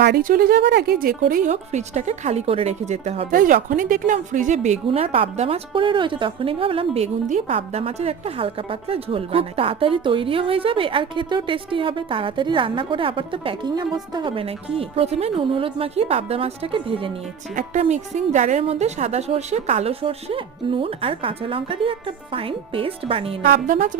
বাড়ি চলে যাবার আগে যে করেই হোক ফ্রিজটাকে খালি করে রেখে যেতে হবে। তাই যখনই দেখলাম ফ্রিজে বেগুন আর পাবদা মাছ পড়ে রয়েছে তখনই ভাবলাম বেগুন দিয়ে পাবদা মাছের একটা হালকা পাতলা ঝোল বানাই। খুব তাড়াতাড়ি তৈরিও হয়ে যাবে আর খেতেও টেস্টি হবে। তাড়াতাড়ি রান্না করে আবার তো প্যাকিং এ বসতে হবে নাকি। প্রথমে নুন হলুদ মাখিয়ে পাবদা মাছটাকে ভেজে নিয়েছি। একটা মিক্সিং জারের মধ্যে সাদা সর্ষে, কালো সর্ষে, নুন আর কাঁচা লঙ্কা দিয়ে একটা ফাইন পেস্ট বানিয়ে নেব। পাবদা মাছ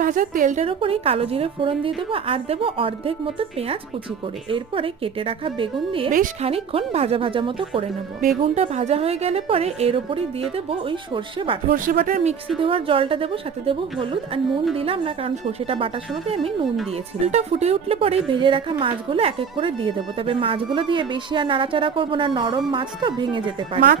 ভাজার তেলটার উপরেই কালো জিরে ফোড়ন দিয়ে দেবো আর দেবো অর্ধেক মতো পেঁয়াজ কুচি করে। এরপরে কেটে রাখা বেগুন দিয়ে বেশ খানিকক্ষণ ভাজা ভাজা মতো করে নেব। বেগুনটা ভাজা হয়ে গেলে পরে এর উপরই দিয়ে দেবো ওই সর্ষে বাটা। সর্ষে বাটার মিক্সি ধোয়ার জলটা দেবো, সাথে দেবো হলুদ আর নুন দিলাম না, কারণ সর্ষেটা বাটার সময় আমি নুন দিয়েছিলাম। এটা ফুটে উঠলে পরেই ভেজে রাখা মাছগুলো এক এক করে দিয়ে দেবো। তবে মাছগুলো দিয়ে বেশি আর নাড়াচাড়া করবো না, নরম মাছ তো ভেঙে যেতে পারে। মাছ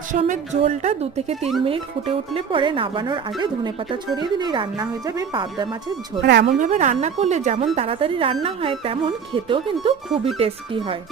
সমেত ঝোলটা 2 থেকে 3 মিনিট ফুটে উঠলে পরে নামানোর আগে ধনেপাতা ছড়িয়ে দিলেই রান্না হয়ে যাবে পাবদা মাছের ঝোল। আর এমন ভাবে রান্না করলে যেমন তাড়াতাড়ি রান্না হয় তেমন খেতেও কিন্তু খুবই টেস্টি হয়।